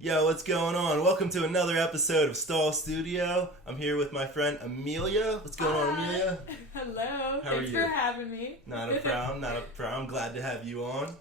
Yo, what's going on? Welcome to another episode of Stahl Studio. I'm here with my friend Amelia. What's going on, Amelia? Hello. How are Thanks you? for having me. Not a problem, not a problem. Glad to have you on.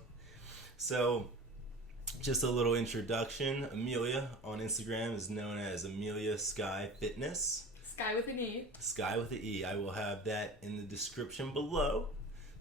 So, just a little introduction. Amelia on Instagram is known as Amelia Skye Fitness. Skye with an E. Skye with an E. I will have that in the description below.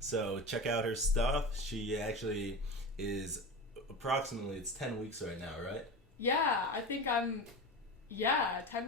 So, check out her stuff. She actually is approximately, it's 10 weeks right now, right? Yeah, I think 10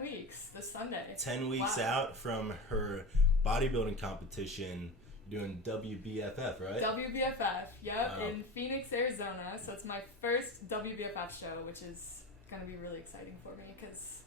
weeks this Sunday. 10 weeks Wow. out from her bodybuilding competition doing WBFF, right? WBFF, yep, Wow. in Phoenix, Arizona. So it's my first WBFF show, which is going to be really exciting for me because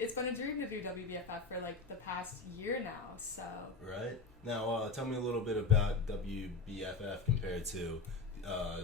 it's been a dream to do WBFF for like the past year now, so. Right. Now, tell me a little bit about WBFF compared to,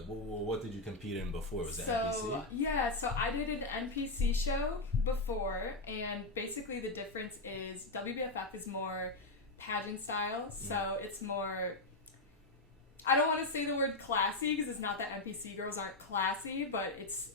what did you compete in before? Was it NPC? Yeah, so I did an NPC show before, and basically the difference is WBFF is more pageant style, so it's more, I don't want to say the word classy because it's not that NPC girls aren't classy, but it's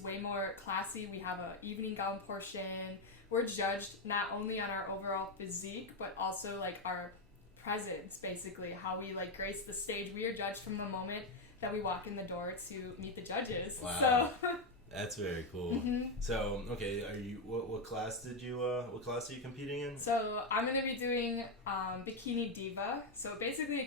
way more classy. We have a evening gown portion. We're judged not only on our overall physique, but also like our presence, basically how we like grace the stage. We are judged from the moment that we walk in the door to meet the judges. Wow. So That's very cool. Mhm. So, okay, what class are you competing in? So I'm gonna be doing Bikini Diva. So basically it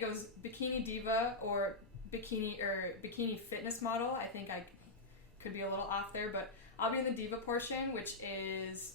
goes Bikini Diva or Bikini Fitness Model. I think I could be a little off there, but I'll be in the Diva portion, which is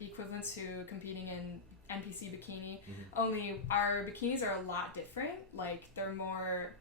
equivalent to competing in NPC bikini. Only our bikinis are a lot different. Like they're more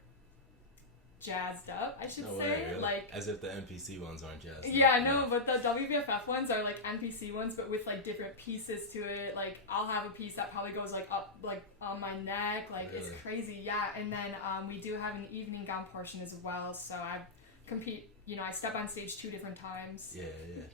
jazzed up, I should No say. way, really? Like as if the NPC ones aren't jazzed up. yeah, no, but the WBFF ones are like NPC ones, but with like different pieces to it. Like I'll have a piece that probably goes like up, like on my neck, like Really? it's crazy. Yeah, and then we do have an evening gown portion as well. So I compete. I step on stage 2 different times. Yeah,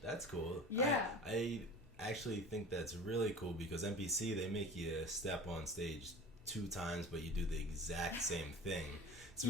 that's cool. Yeah. I actually think that's really cool because NPC, they make you step on stage 2 times, but you do the exact same thing. It's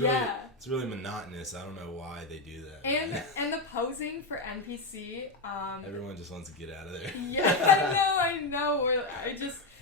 really monotonous. I don't know why they do that. And the posing for NPC. Everyone just wants to get out of there. Yeah, I know.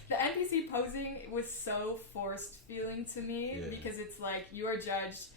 The NPC posing was so forced feeling to me because it's like you are judged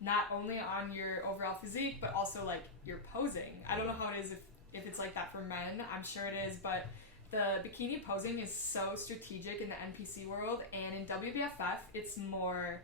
not only on your overall physique but also like your posing. I don't know how it is if it's like that for men. I'm sure it is, but the bikini posing is so strategic in the NPC world, and in WBFF it's more,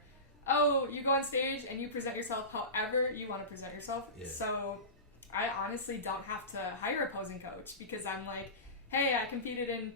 you go on stage and you present yourself however you want to present yourself. Yeah. So I honestly don't have to hire a posing coach because I'm like, hey, I competed in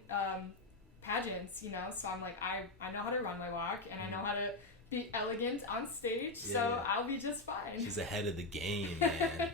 pageants, so I'm like, I know how to run my walk and I know how to be elegant on stage, so I'll be just fine. She's ahead of the game, man.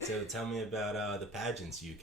So tell me about the pageants you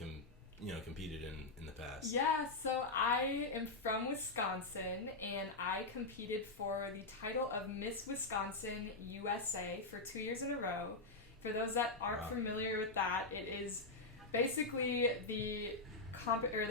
competed in the past. Yeah, so I am from Wisconsin, and I competed for the title of Miss Wisconsin USA for 2 years in a row. For those that aren't familiar with that, it is basically the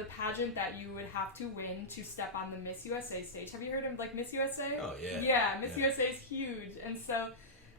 pageant that you would have to win to step on the Miss USA stage. Have you heard of like Miss USA? Oh yeah. Yeah, Miss USA is huge, and so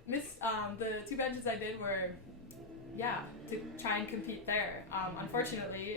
the 2 pageants I did were to try and compete there. Unfortunately,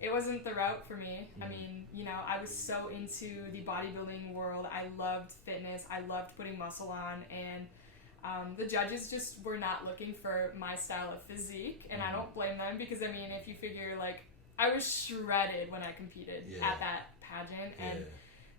it wasn't the route for me. I mean, I was so into the bodybuilding world. I loved fitness. I loved putting muscle on, and the judges just were not looking for my style of physique, and I don't blame them because, I mean, if you figure, like, I was shredded when I competed at that pageant, and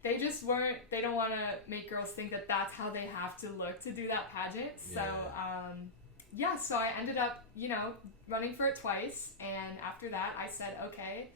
they just weren't, they don't want to make girls think that that's how they have to look to do that pageant. So, so I ended up, running for it twice, and after that I said, okay,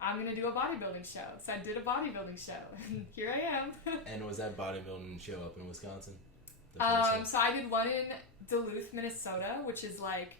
I'm going to do a bodybuilding show. So I did a bodybuilding show, and here I am. And was that bodybuilding show up in Wisconsin? So I did one in Duluth, Minnesota, which is like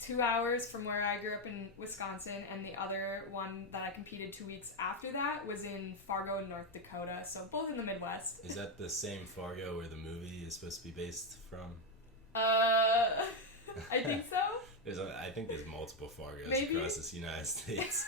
2 hours from where I grew up in Wisconsin, and the other one that I competed 2 weeks after that was in Fargo, North Dakota, so both in the Midwest. Is that the same Fargo where the movie is supposed to be based from? I think so. I think there's multiple Fargos Maybe. across this United States.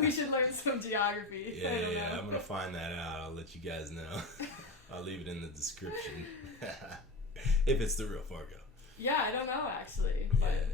We should learn some geography. Yeah, I'm gonna find that out. I'll let you guys know. I'll leave it in the description. If it's the real Fargo. Yeah, I don't know actually. But,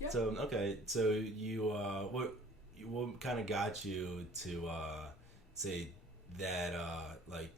Yeah. So okay, so you what kind of got you to say that like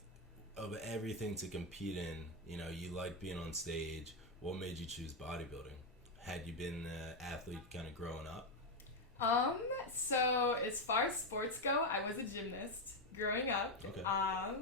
of everything to compete in, you like being on stage. What made you choose bodybuilding? Had you been an athlete kind of growing up? So as far as sports go, I was a gymnast growing up. Okay. I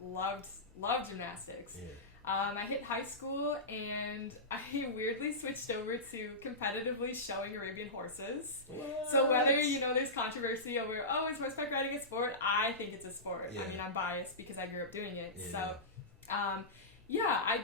loved gymnastics. Yeah. I hit high school and I weirdly switched over to competitively showing Arabian horses. What? So whether, there's controversy over, is horseback riding a sport? I think it's a sport. Yeah. I mean, I'm biased because I grew up doing it. Yeah. So,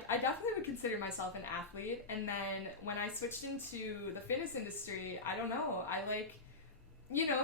I definitely would consider myself an athlete. And then when I switched into the fitness industry, I don't know. I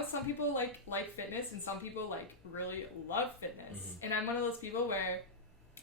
some people like fitness and some people really love fitness. Mm-hmm. And I'm one of those people where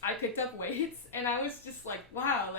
I picked up weights and I was just like, wow,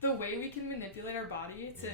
the way we can manipulate our body to,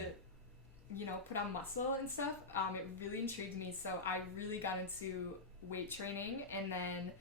put on muscle and stuff, it really intrigued me. So I really got into weight training, and then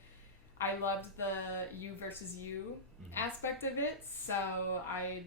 I loved the you versus you aspect of it. So I,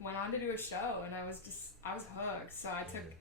went on to do a show, and I was hooked. So I took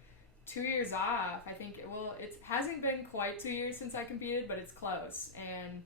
2 years off. I think, it hasn't been quite 2 years since I competed, but it's close. And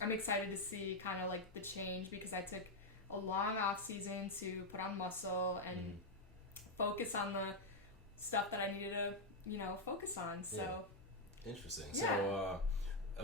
I'm excited to see kind of the change, because I took a long off season to put on muscle and focus on the stuff that I needed to, focus on. So interesting. Yeah. So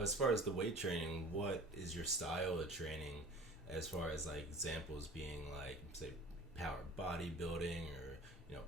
as far as the weight training, what is your style of training as far as examples being say power bodybuilding or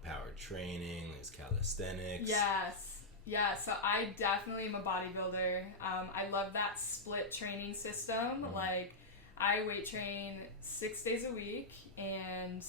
power training, there's calisthenics? Yes. Yeah, so I definitely am a bodybuilder. I love that split training system. I weight train 6 days a week, and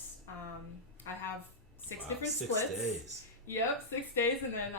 I have six different splits. 6 days. Yep, 6 days, and then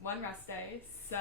one rest day. So,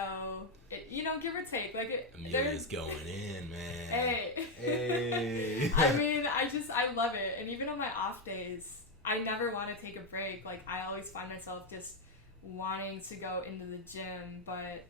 give or take. Amelia's going in, man. Hey. I mean, I love it. And even on my off days, I never want to take a break. I always find myself just wanting to go into the gym, but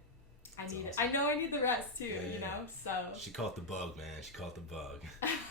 I need it. I know I need the rest too, so. She caught the bug, man. She caught the bug.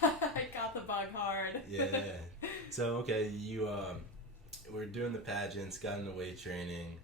I caught the bug hard. Yeah. So, okay, you were doing the pageants, got into weight training.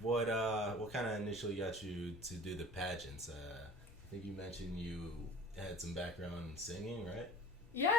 What kind of initially got you to do the pageants? I think you mentioned you had some background in singing, right? Yeah,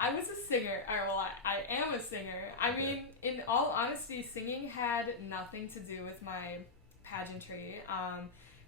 I was a singer. I am a singer. I mean, in all honesty, singing had nothing to do with my pageantry.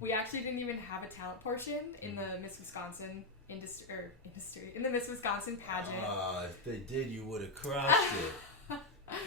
We actually didn't even have a talent portion in the Miss Wisconsin in the Miss Wisconsin pageant. If they did, you would have crushed it.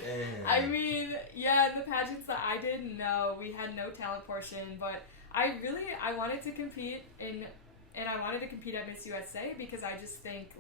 Damn. I mean, in the pageants that I did, no, we had no talent portion, but I wanted to compete and I wanted to compete at Miss USA, because I just think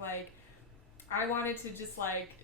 I wanted to just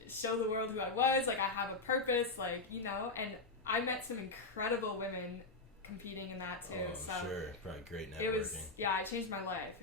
show the world who I was, I have a purpose, and I met some incredible women competing in that too. Oh, I'm sure. Probably great networking. It was, it changed my life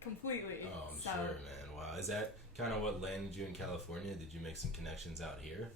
completely. Oh, I'm sure, man. Wow. Is that kind of what landed you in California? Did you make some connections out here?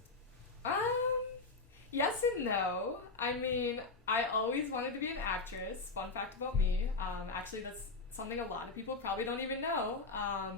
Yes and no. I mean, I always wanted to be an actress. Fun fact about me. Actually, that's something a lot of people probably don't even know,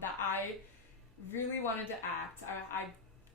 that I really wanted to act. I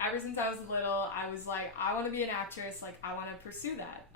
ever since I was little, I was I want to be an actress. I want to pursue that.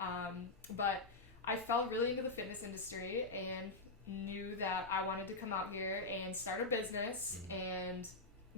But I fell really into the fitness industry and knew that I wanted to come out here and start a business. And,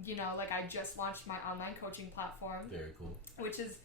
I just launched my online coaching platform. Very cool. Which is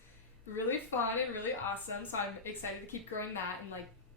really fun and really awesome. So I'm excited to keep growing that and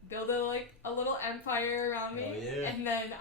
build a little empire around me. Oh, yeah. And then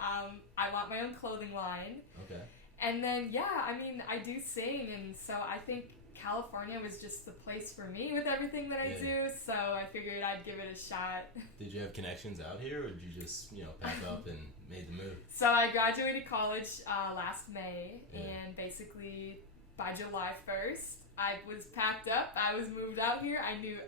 I want my own clothing line. Okay. And then, I mean, I do sing, and so I think California was just the place for me with everything that I do, so I figured I'd give it a shot. Did you have connections out here, or did you just, pack up and made the move? So I graduated college last May, and basically by July 1st, I was packed up, I was moved out here, I knew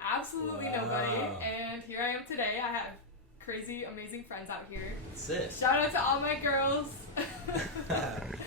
absolutely nobody, and here I am today. I have crazy, amazing friends out here. Sick. Shout out to all my girls.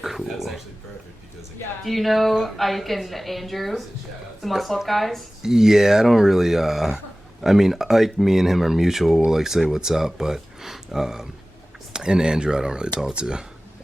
Cool. That was actually perfect because Do you know Ike and Andrew, the muscle up guys? Yeah, I don't really. I mean, Ike, me and him are mutual. We'll say what's up, but and Andrew, I don't really talk to.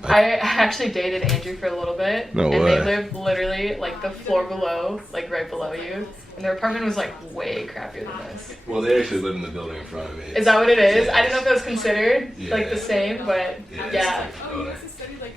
I actually dated Andrew for a little bit. No and way. they lived literally like the floor below, like right below you. And their apartment was like way crappier than this. Well, they actually live in the building in front of me. Is that what it is? Yeah. I didn't know if it was considered like the Yeah. same, but yeah.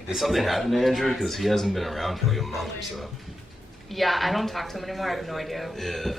Did something happen to Andrew? Because he hasn't been around for like a month or so. Yeah, I don't talk to him anymore. I have no idea. Yeah.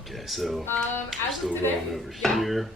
Okay, so As still of today, rolling over here.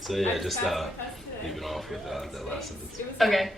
So yeah, just passed my test today. leaving off with that last sentence. Okay.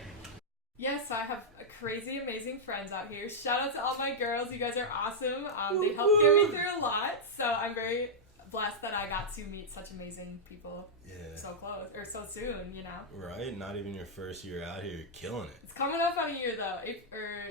Yes, I have crazy, amazing friends out here. Shout out to all my girls. You guys are awesome. They helped get me through a lot. So I'm very blessed that I got to meet such amazing people so close, or so soon, you know. Right? Not even your first year out here. You're killing it. It's coming up on a year, though.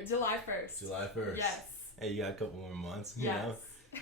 July 1st. July 1st. Yes. Hey, you got a couple more months, you know?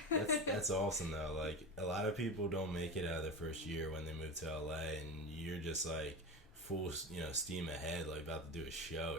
That's awesome, though. Like, a lot of people don't make it out of their first year when they move to LA, and you're just, like, full, steam ahead, like, about to do a show.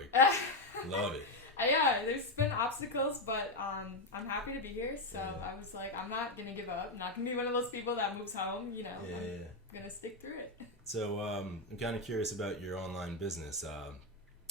Love it. Yeah, there's been obstacles, but I'm happy to be here. So I was like, I'm not gonna give up. I'm not gonna be one of those people that moves home. You know, I'm gonna stick through it. So I'm kind of curious about your online business.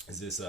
Is this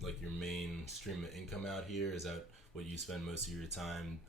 like your main stream of income out here? Is that what you spend most of your time,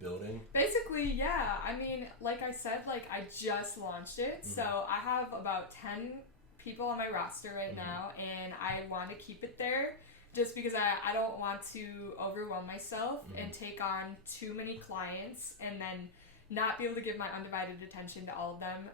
building? Basically, yeah. I mean, like I said, like I just launched it, so I have about 10 people on my roster right now, and I want to keep it there. Just because I don't want to overwhelm myself and take on too many clients and then not be able to give my undivided attention to all of them.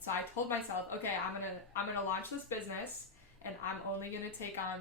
So I told myself, okay, I'm gonna launch this business and I'm only gonna take on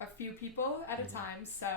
a few people at a time. So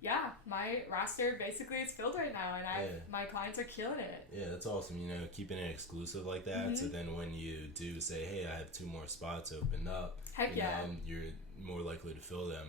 yeah, my roster basically is filled right now, and my clients are killing it. Yeah, that's awesome. Keeping it exclusive like that. So then when you do say, hey, I have 2 more spots opened up, you're more likely to fill them,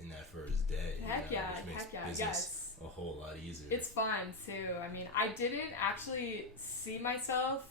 in that first day. Which makes business a whole lot easier. It's fun too. I mean, I didn't actually see myself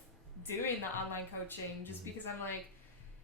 doing the online coaching just because I'm like,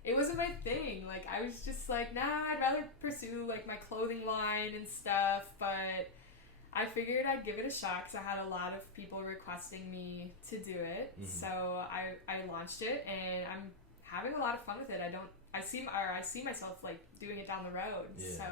it wasn't my thing. Like, I was just like, nah, I'd rather pursue like my clothing line and stuff. But I figured I'd give it a shot because I had a lot of people requesting me to do it. So I launched it, and I'm having a lot of fun with it. I see myself like doing it down the road. So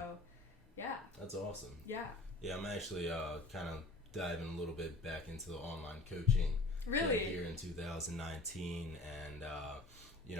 yeah. That's awesome. Yeah. Yeah, I'm actually kind of diving a little bit back into the online coaching. Really? Here in 2019, and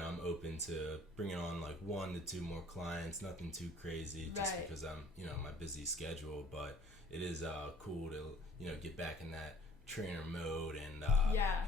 I'm open to bringing on like 1 to 2 more clients. Nothing too crazy, just because I'm my busy schedule. But it is cool to get back in that trainer mode, and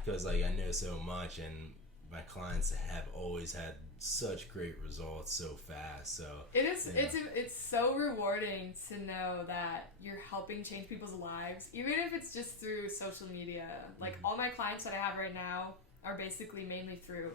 because like I know so much, and my clients have always had such great results so fast. So it is. It's so rewarding to know that you're helping change people's lives, even if it's just through social media. Like all my clients that I have right now are basically mainly through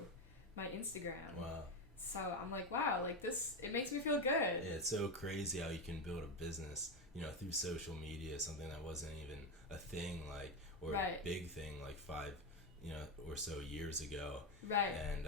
my Instagram. Wow. So I'm like, wow, like this, it makes me feel good. Yeah, it's so crazy how you can build a business, through social media, something that wasn't even a thing, like, or a big thing like 5 or so years ago. Right. And,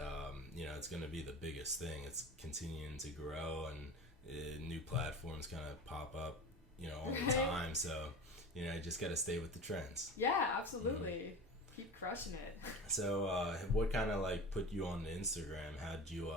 it's going to be the biggest thing. It's continuing to grow, and new platforms kind of pop up, all the time. So, you just got to stay with the trends. Yeah, absolutely. Keep crushing it. So, what kind of like put you on Instagram? How did you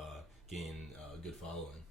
gain a good following?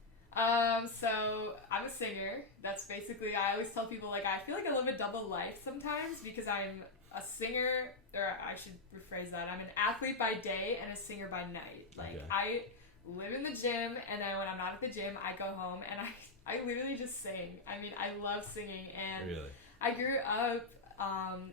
So I'm a singer. That's basically, I always tell people, like, I feel like I live a double life sometimes because I'm a singer, or I should rephrase that. I'm an athlete by day and a singer by night. Like, I live in the gym, and then when I'm not at the gym, I go home and I literally just sing. I mean, I love singing, and I grew up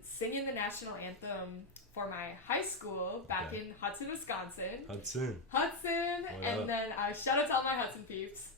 singing the national anthem for my high school back in Hudson, Wisconsin. Hudson. And then shout out to all my Hudson peeps.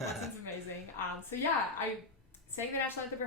Hudson's amazing. So yeah, I sang the national anthem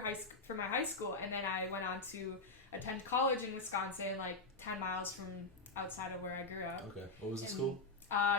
for my high school, and then I went on to attend college in Wisconsin, like 10 miles from outside of where I grew up. Okay. What was the school?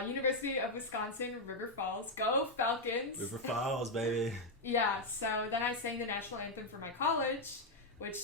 University of Wisconsin, River Falls. Go Falcons! River Falls, baby. Yeah, so then I sang the national anthem for my college, which,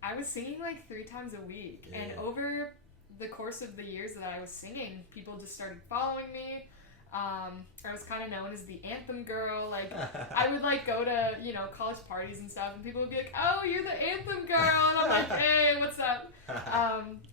I was singing like 3 times a week. Yeah. And over the course of the years that I was singing, people just started following me. I was kind of known as the anthem girl. Like, I would like go to, college parties and stuff, and people would be like, oh, you're the anthem girl. And I'm like, hey, what's up?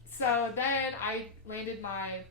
So then I landed my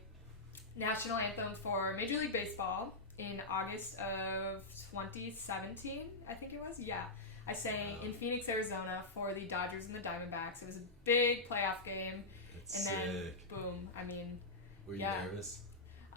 national anthem for Major League Baseball in August of 2017, I think it was. Yeah. I sang in Phoenix, Arizona for the Dodgers and the Diamondbacks. It was a big playoff game. That's and then, sick. boom. I mean, were you nervous?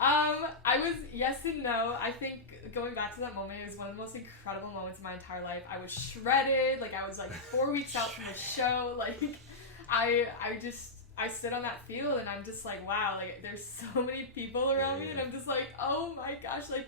I was, yes and no. I think going back to that moment, it was one of the most incredible moments of my entire life. I was shredded. Like, I was like 4 weeks out from the show. Like, I stood on that field and I'm just like, wow, like, there's so many people around me and I'm just like, oh my gosh, like,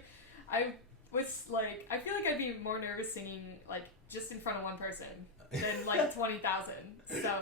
I was like, I feel like I'd be more nervous singing, like, just in front of one person than, like, 20,000. So,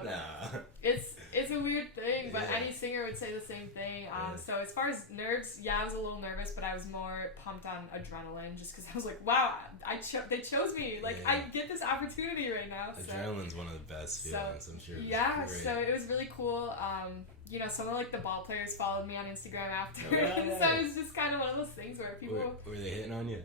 it's a weird thing, but any singer would say the same thing. So as far as nerves, I was a little nervous, but I was more pumped on adrenaline just because I was like, wow, they chose me. Like, I get this opportunity right now. So. Adrenaline's one of the best feelings, I'm sure. Great. So it was really cool. You know, some of, like, the ball players followed me on Instagram after. So it was just kind of one of those things where people... Were they hitting on you?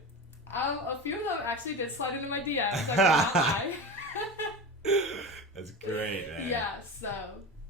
A few of them actually did slide into my DMs. I cannot lie. That's great, man. Yeah, so...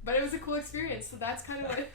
But it was a cool experience, so that's kind of what...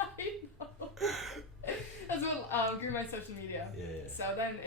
I know. That's what grew my social media. Yeah. So then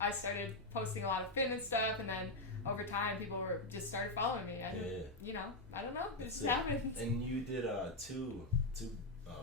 I started posting a lot of fitness stuff, and then over time, people just started following me. And, you know, I don't know. It just happened. And you did two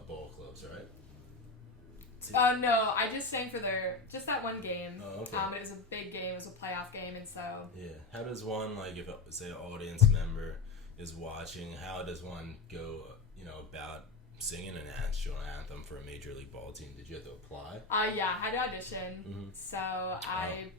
ball clubs, right? No, I just sang for just that one game. Oh, okay. It was a big game, it was a playoff game, and so... Yeah. How does one, like, if, say, an audience member is watching, how does one go, you know, about singing a national anthem for a Major League ball team? Did you have to apply? Yeah, I had to audition. Mm-hmm. So I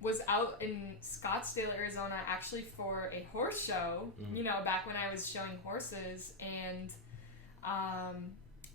was out in Scottsdale, Arizona, actually for a horse show, you know, back when I was showing horses, and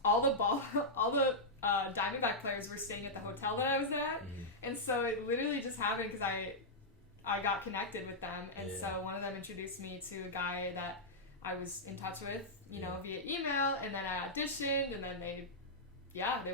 all the Diamondback players were staying at the hotel that I was at, and so it literally just happened because I got connected with them, and so one of them introduced me to a guy that I was in touch with, you know, via email, and then I auditioned, and then they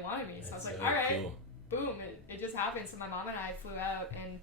wanted me, so I was like, all right, boom, it just happened. So my mom and I flew out and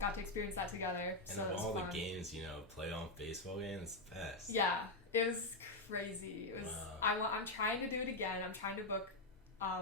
got to experience that together. And so of it was all fun. the games, you know, play on baseball games, best. Yeah, it was crazy. It was. Wow. I'm trying to do it again. I'm trying to book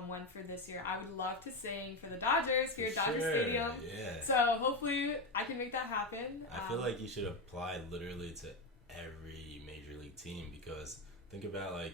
one for this year. I would love to sing for the Dodgers here at Dodger Stadium. Yeah. So hopefully I can make that happen. I feel like you should apply literally to every major league team, because think about like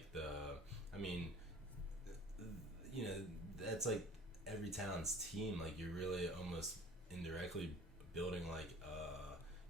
you know, that's like every town's team. Like you're really almost indirectly building like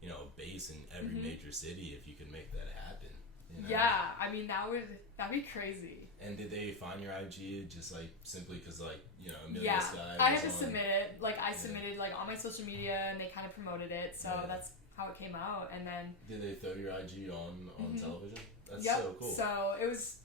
you know, a base in every major city if you could make that happen. You know? Yeah, I mean that'd be crazy. And did they find your IG just like simply because like, you know, Amelia Skye? I had to submit it. Like I submitted like on my social media, and they kind of promoted it. So that's how it came out. And then did they throw your IG on television? That's so cool. So it was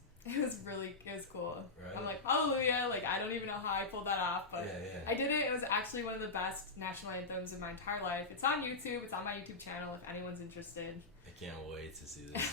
cool. Right. I'm like, hallelujah, like I don't even know how I pulled that off, but I did it. It was actually one of the best national anthems of my entire life. It's on YouTube. It's on my YouTube channel if anyone's interested. I can't wait to see this.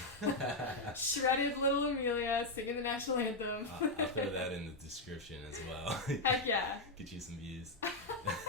Shredded little Amelia singing the national anthem. I'll throw that in the description as well. Heck yeah. Get you some views.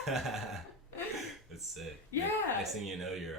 That's sick. Yeah. Next thing you know, your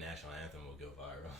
national anthem will go viral.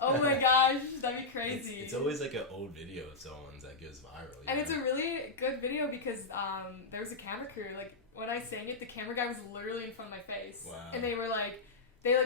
Oh my gosh, that'd be crazy. It's always like an old video of someone's that goes viral. And it's a really good video because there was a camera crew. Like when I sang it, the camera guy was literally in front of my face. Wow. And they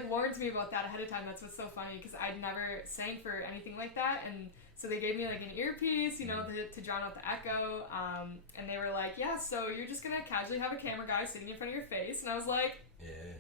warned me about that ahead of time. That's what's so funny because I'd never sang for anything like that, and so they gave me like an earpiece, you know, to drown out the echo. And they were like, yeah, so you're just gonna casually have a camera guy sitting in front of your face, and I was like,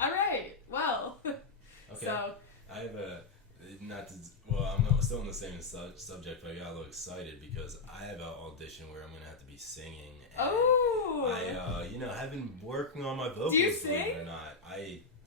all right, well. Okay. So I have I'm still on the same subject, but I got a little excited because I have an audition where I'm gonna have to be singing. And I, you know, have been working on my vocals. Do you sing? Believe it or not,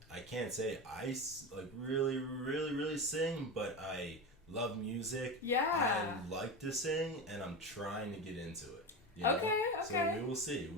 I can't say I like really, really, really sing, but I love music. Yeah. I like to sing, and I'm trying to get into it. You know? Okay. So we will see.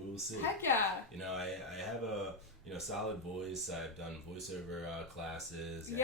Heck yeah. You know, I have a solid voice. I've done voiceover classes. And,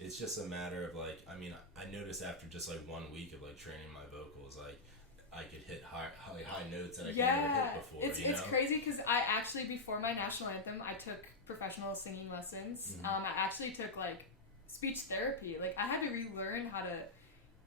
it's just a matter of like, I mean, I noticed after just like 1 week of like training my vocals, like I could hit high notes that I never hit before. It's crazy because I actually, before my national anthem, I took professional singing lessons. I actually took like speech therapy. Like I had to relearn how to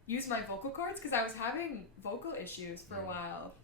use my vocal cords because I was having vocal issues for a while.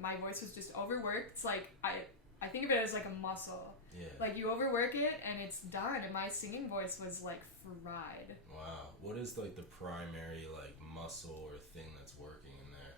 my voice was just overworked. It's like I think of it as like a muscle. Yeah. Like you overwork it and it's done. And my singing voice was like fried. Wow. What is like the primary like muscle or thing that's working in there?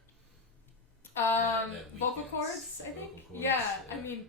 That Vocal weakens? cords, I think. Vocal cords, Yeah, yeah. I mean,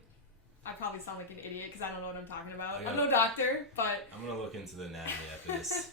I probably sound like an idiot because I don't know what I'm talking about. I I'm got- no doctor, but I'm gonna look into the anatomy after this.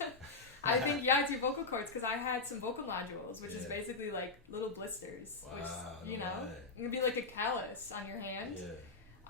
I think, yeah, it's your vocal cords because I had some vocal nodules, which is Yeah. basically like little blisters. Wow, Which, you no know, way. it can be like a callus on your hand. Yeah.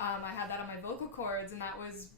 I had that on my vocal cords, and that was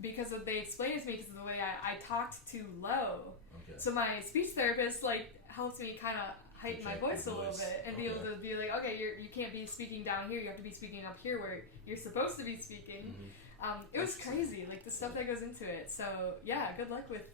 because they explained it to me because of the way I talked too low. Okay. So my speech therapist like helped me kind of heighten my Project voice the a little voice. bit and be able to be like, okay, you can't be speaking down here. You have to be speaking up here where you're supposed to be speaking. Mhm. It was crazy, like the stuff that goes into it. So yeah, good luck with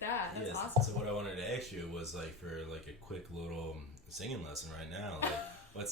that. That's Yes. awesome. So what I wanted to ask you was like for like a quick little singing lesson right now. Like, what's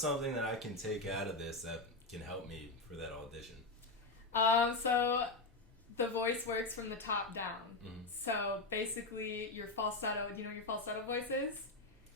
something that I can take out of this that can help me for that audition? So the voice works from the top down. Mhm. So basically, your falsetto. Do you know what your falsetto voice is?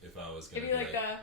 If I was gonna It'd be like the.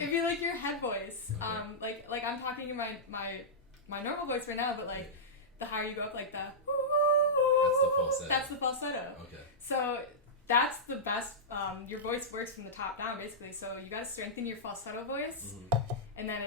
It'd be like your head voice. Okay. Like I'm talking in my normal voice right now, but like the higher you go up, like the. That's the falsetto. That's the falsetto. Okay. So that's the best. Your voice works from the top down, basically. So you gotta strengthen your falsetto voice, and then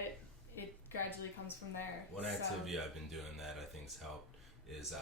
it gradually comes from there. One activity I've been doing that I think's helped is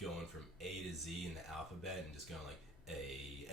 going from A to Z in the alphabet and just going like A,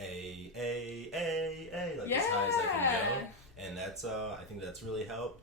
like as high as I can go. And that's I think that's really helped.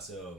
So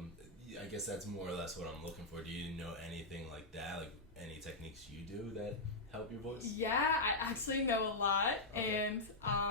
I guess that's more or less what I'm looking for. Do you know anything like that? Like any techniques you do that help your voice? Yeah, I actually know a lot, Okay. and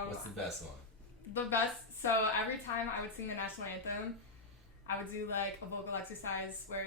What's the best one? the best. So every time I would sing the national anthem, I would do like a vocal exercise where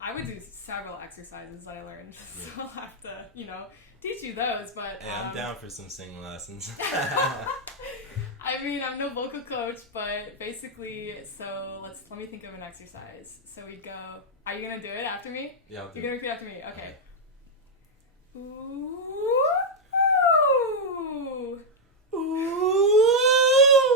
I would do several exercises that I learned. Yeah. So I'll have to, teach you those. But Hey, I'm down for some singing lessons. I mean, I'm no vocal coach, but basically, so let me think of an exercise. So we'd go. Are you gonna do it after me? Yeah, I'll do You're gonna it. repeat after me. Okay. Ooh.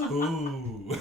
Ooh.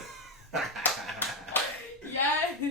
Yes.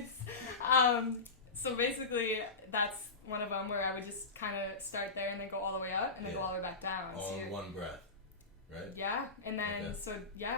So basically, that's one of them where I would just kind of start there and then go all the way up and then go all the way back down. All So in one breath, right? yeah, and then Okay.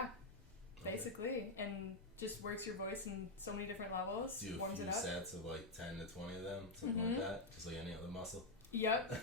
basically, and just works your voice in so many different levels. Do a warms few it up. sets of like 10 to 20 of them, something like that, just like any other muscle. Yep.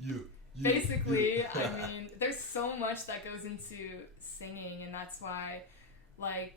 you. Basically, I mean, there's so much that goes into singing, and that's why, like,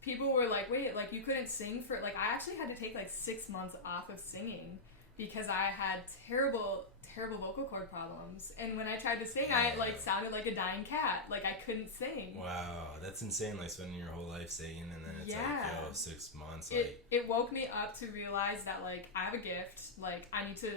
people were like, wait, like, you couldn't sing for, like, I actually had to take, like, 6 months off of singing because I had terrible vocal cord problems. And when I tried to sing, I, like, sounded like a dying cat. Like, I couldn't sing. Wow, that's insane, like, spending your whole life singing, and then it's like, 6 months, like... It woke me up to realize that, like, I have a gift. Like, I need to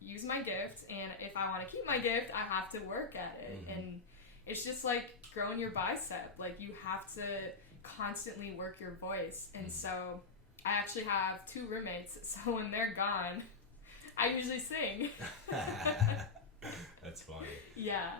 use my gift, and if I want to keep my gift, I have to work at it. And it's just like growing your bicep. Like, you have to constantly work your voice. And so I actually have 2 roommates, so when they're gone, I usually sing. That's funny. Yeah.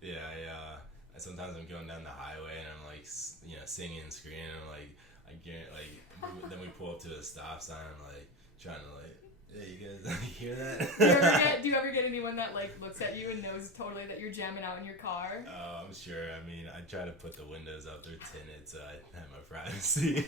Yeah, sometimes I'm going down the highway and I'm like, singing and screaming, and like, I get like, then we pull up to a stop sign, I'm like, trying to like, hey, you guys hear that? Do you ever get anyone that like looks at you and knows totally that you're jamming out in your car? Oh, I'm sure. I mean, I try to put the windows up, they're tinted, so I have my privacy.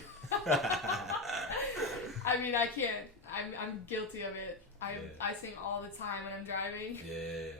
I mean, I can't. I'm guilty of it. I sing all the time when I'm driving. Yeah,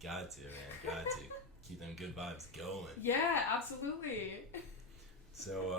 got to, man, got to. Keep them good vibes going. Yeah, absolutely. So,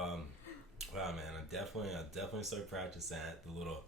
wow, man, I'll definitely start practicing that. The little,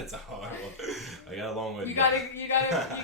it's horrible. I got a long way to You go.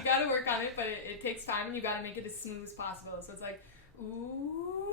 gotta work on it, but it takes time, and you gotta make it as smooth as possible. So it's like, ooh.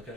Okay.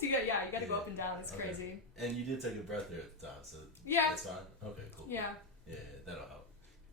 So you gotta go up and down. It's crazy. And you did take a breath there at the top, so Yeah. that's fine. Okay, cool. Yeah. Yeah, that'll help.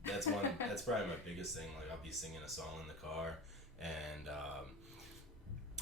That's one. That's probably my biggest thing. Like, I'll be singing a song in the car, and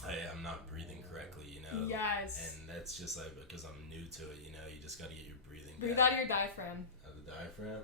I'm not breathing correctly, Yes. And that's just like because I'm new to it, You just got to get your breathing. Breathe down. out of your diaphragm. Out of the diaphragm.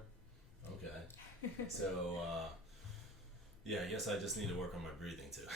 Okay. So, yeah, I guess I just need to work on my breathing too.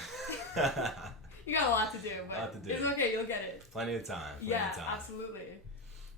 You got a lot to do, but it's okay. You'll get it. Plenty of time. Absolutely.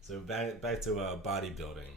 So back to bodybuilding,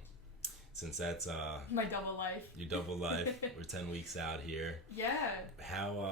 since that's my double life. Your double life. We're 10 weeks out here. Yeah. How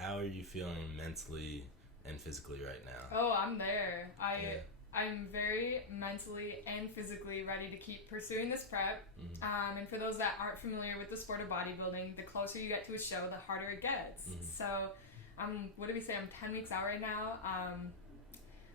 are you feeling mentally and physically right now? Oh, I'm there. I'm very mentally and physically ready to keep pursuing this prep. Mm-hmm. And for those that aren't familiar with the sport of bodybuilding, the closer you get to a show, the harder it gets. Mm-hmm. So, what did we say? I'm 10 weeks out right now.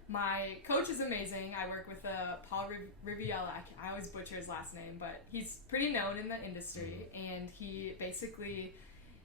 My coach is amazing. I work with Paul Riviela. I always butcher his last name, but he's pretty known in the industry, mm-hmm. and he basically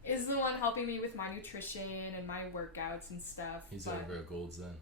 is the one helping me with my nutrition and my workouts and stuff. He's over at Gold's then?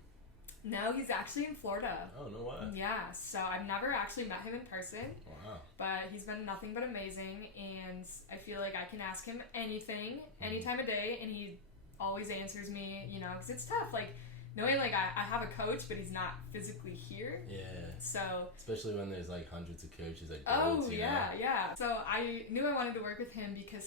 No, he's actually in Florida. Oh, no way. Yeah, so I've never actually met him in person. Wow. But he's been nothing but amazing, and I feel like I can ask him anything, any time of day, and he always answers me, you know, because it's tough, like, knowing, like, I have a coach, but he's not physically here. Yeah. So. Especially when there's, like, hundreds of coaches at Gold's, Oh, yeah, yeah. So I knew I wanted to work with him because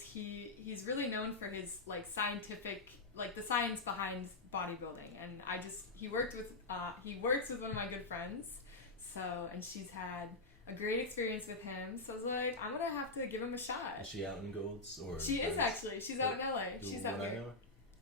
he's really known for his, like, scientific, like, the science behind bodybuilding. And he works with one of my good friends. So, and she's had a great experience with him. So I was like, I'm going to have to give him a shot. Is she out in Gold's? Or she is, actually. She's out in LA. She's out here.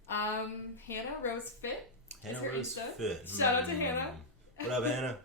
Hannah Rose Fit. Hannah Rose Fit. Shout out to Hannah. What up, Hannah?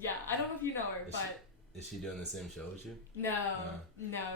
Yeah, I don't know if you know her, but is she doing the same show as you? No.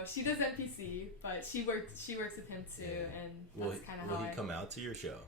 She does NPC, but she works with him too, and that's kind of how. Will he come out to your show?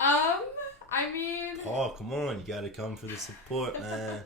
I mean, Paul, come on, you gotta come for the support, man.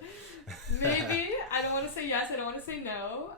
Maybe. I don't want to say yes. I don't want to say no.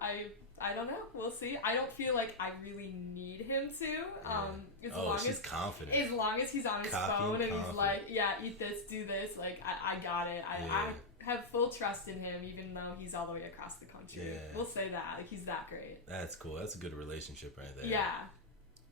I don't know. We'll see. I don't feel like I really need him to. She's confident. As long as he's on his phone and he's like, yeah, eat this, do this. Like, I got it. I have full trust in him, even though he's all the way across the country. Yeah. We'll say that. Like, he's that great. That's cool. That's a good relationship right there. Yeah.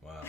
Wow.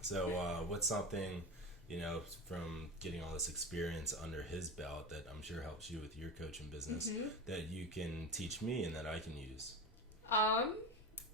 So, what's something, you know, from getting all this experience under his belt that I'm sure helps you with your coaching business that you can teach me and that I can use?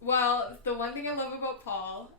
Well, the one thing I love about Paul,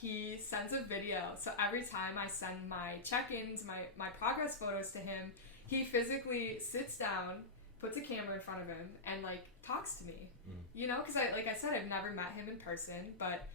he sends a video. So every time I send my check-ins, my progress photos to him, he physically sits down, puts a camera in front of him, and, like, talks to me. You know, because like I said, I've never met him in person, but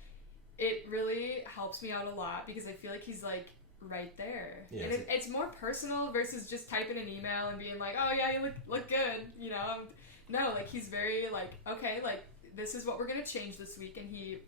it really helps me out a lot because I feel like he's, like, right there. Yeah, and it's more personal versus just typing an email and being like, oh yeah, you look good, you know. No, like, he's very, like, okay, like, this is what we're going to change this week, and he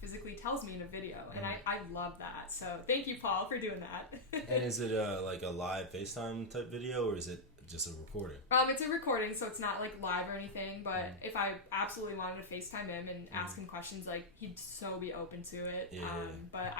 physically tells me in a video, and I love that. So thank you, Paul, for doing that. And is it like a live FaceTime type video, or is it just a recording? It's a recording, so it's not, like, live or anything, but if I absolutely wanted to FaceTime him and ask him questions, like, he'd so be open to it. Yeah. But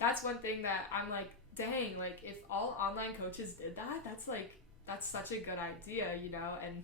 that's one thing that I'm like, dang, like, if all online coaches did that, that's such a good idea, you know, and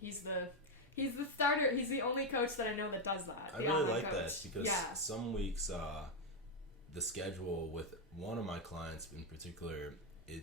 he's the starter. He's the only coach that I know that does that. I really like that because some weeks the schedule with one of my clients in particular, it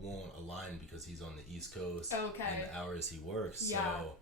won't align because he's on the East Coast and the hours he works. Yeah. So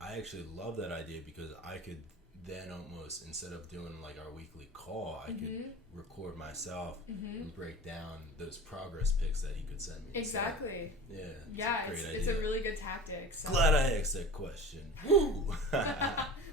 I actually love that idea because I could then almost, instead of doing like our weekly call, I could record myself and break down those progress pics that he could send me. Exactly. So, yeah, it's a really good tactic. So. Glad I asked that question. Woo!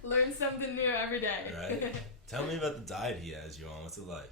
Learn something new every day. Right. Tell me about the diet he has you on. What's it like?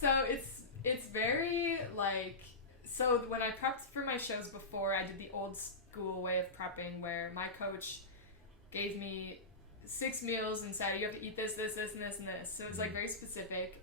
So it's very, like, so when I prepped for my shows before, I did the old school way of prepping where my coach gave me 6 meals and said you have to eat this, this, this, and this, and this. So it was, like, very specific.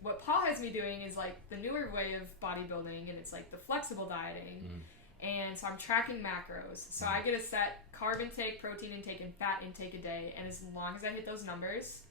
What Paul has me doing is, like, the newer way of bodybuilding, and it's, like, the flexible dieting. And so I'm tracking macros. So I get a set carb intake, protein intake, and fat intake a day. And as long as I hit those numbers,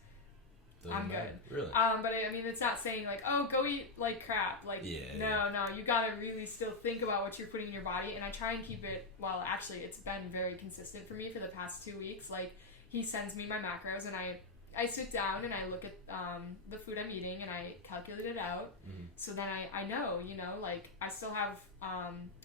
I'm good. Really? But I mean, it's not saying, like, oh, go eat, like, crap. Like, no, you gotta really still think about what you're putting in your body. And I try and keep it, well, actually, it's been very consistent for me for the past 2 weeks. Like, he sends me my macros, and I sit down and I look at the food I'm eating, and I calculate it out. So then I know, you know, like, I still have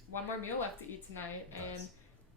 one more meal left to eat tonight, and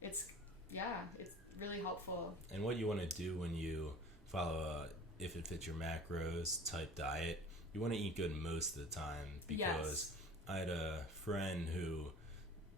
it's it's really helpful. And what you want to do when you follow a if it fits your macros type diet, you want to eat good most of the time, because I had a friend who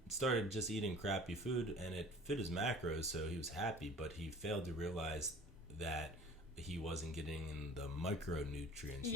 started just eating crappy food and it fit his macros, so he was happy, but he failed to realize that he wasn't getting in the micronutrients.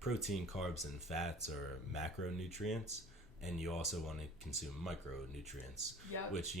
Protein, carbs, and fats are macronutrients, and you also want to consume micronutrients, which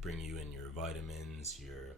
bring you in your vitamins, your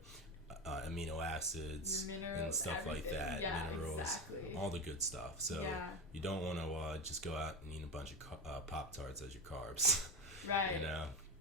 amino acids, your minerals, and stuff everything. Like that, minerals, exactly. all the good stuff. So you don't want to just go out and eat a bunch of Pop-Tarts as your carbs. Right.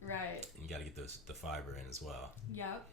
Right. And you got to get the fiber in as well. Yep.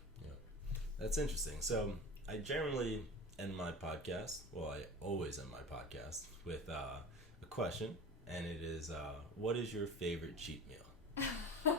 That's interesting. So I generally end my podcast. Well, I always end my podcast with a question, and it is, what is your favorite cheat meal?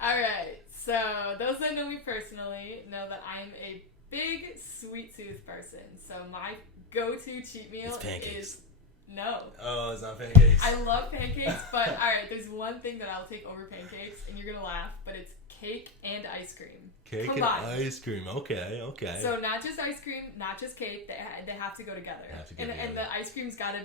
All right. So those that know me personally know that I'm a big sweet tooth person. So my go-to cheat meal is no. Oh, it's not pancakes. I love pancakes, but all right, there's one thing that I'll take over pancakes, and you're gonna laugh, but it's cake and ice cream. Cake combined. And ice cream. Okay. So not just ice cream, not just cake. They have to go together. And the ice cream's got to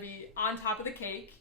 be on top of the cake.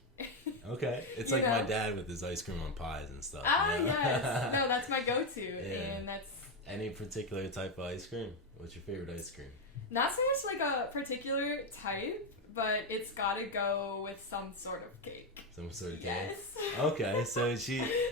Okay. It's like my dad with his ice cream on pies and stuff. Yes. No, that's my go-to. And that's... Any particular type of ice cream? What's your favorite ice cream? Not so much like a particular type, but it's got to go with some sort of cake. Some sort of cake? Yes. Okay, so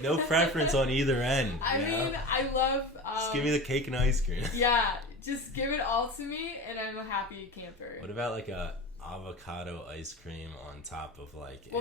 no preference on either end. I mean, I love... just give me the cake and ice cream. Yeah, just give it all to me, and I'm a happy camper. What about like a avocado ice cream on top of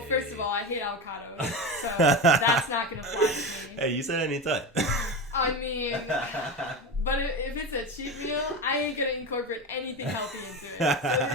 first of all, I hate avocados, so that's not going to fly with me. Hey, you said anytime. I mean, but if it's a cheat meal, I ain't going to incorporate anything healthy into it. So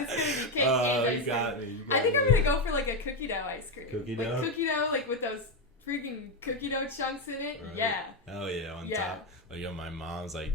it's going to be cake and ice cream. You got me. I think I'm going to go for like a cookie dough ice cream. Cookie dough? Like cookie dough, like with those freaking cookie dough chunks in it. Right. Yeah. Oh yeah, on top. Like my mom's like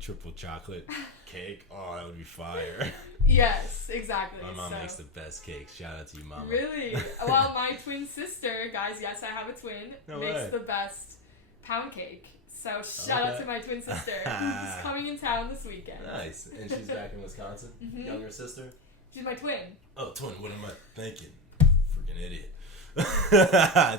triple chocolate cake. Oh, that would be fire. Yes, exactly. My mom makes the best cakes. Shout out to you, Mama. Really? Well, my twin sister, guys, yes, I have a twin, makes the best pound cake. So shout out to my twin sister, who's coming in town this weekend. Nice. And she's back in Wisconsin? Mm-hmm. Younger sister? She's my twin. Oh, twin. What am I thinking? Freaking idiot.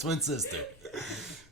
Twin sister.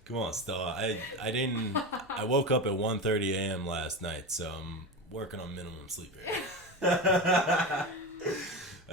Come on, Stahl. I woke up at 1:30 a.m. last night, so I'm working on minimum sleep here. I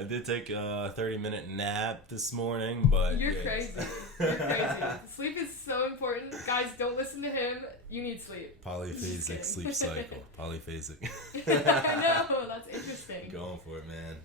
did take a 30-minute nap this morning, but... You're crazy. You're crazy. Sleep is so important. Guys, don't listen to him. You need sleep. Polyphasic sleep cycle. Polyphasic. I know. That's interesting. Going for it, man.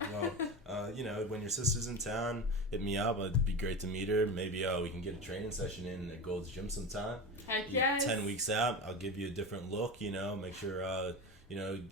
Well, when your sister's in town, hit me up. It'd be great to meet her. Maybe we can get a training session in at Gold's Gym sometime. Heck yes. 10 weeks out, I'll give you a different look, make sure...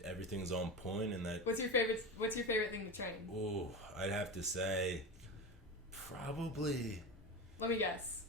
everything's on point, and that. What's your favorite thing to train? Ooh, I'd have to say, probably. Let me guess.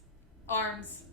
Arms.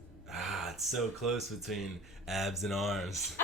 It's so close between abs and arms.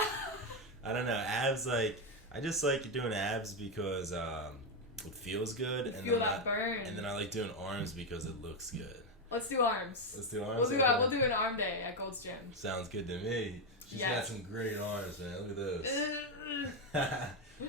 I don't know. Abs, I just like doing abs because it feels good, and feel that burn. And then I like doing arms because it looks good. Let's do arms. Let's do arms. We'll do an arm day at Gold's Gym. Sounds good to me. She's got some great arms, man. Look at those.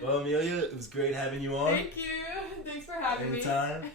Well, Amelia, it was great having you on. Thank you. Thanks for having me. Anytime.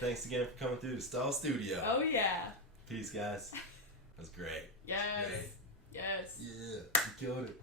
Thanks again for coming through the Stahl Studio. Oh, yeah. Peace, guys. That was great. Yes. Great. Yes. Yeah. You killed it.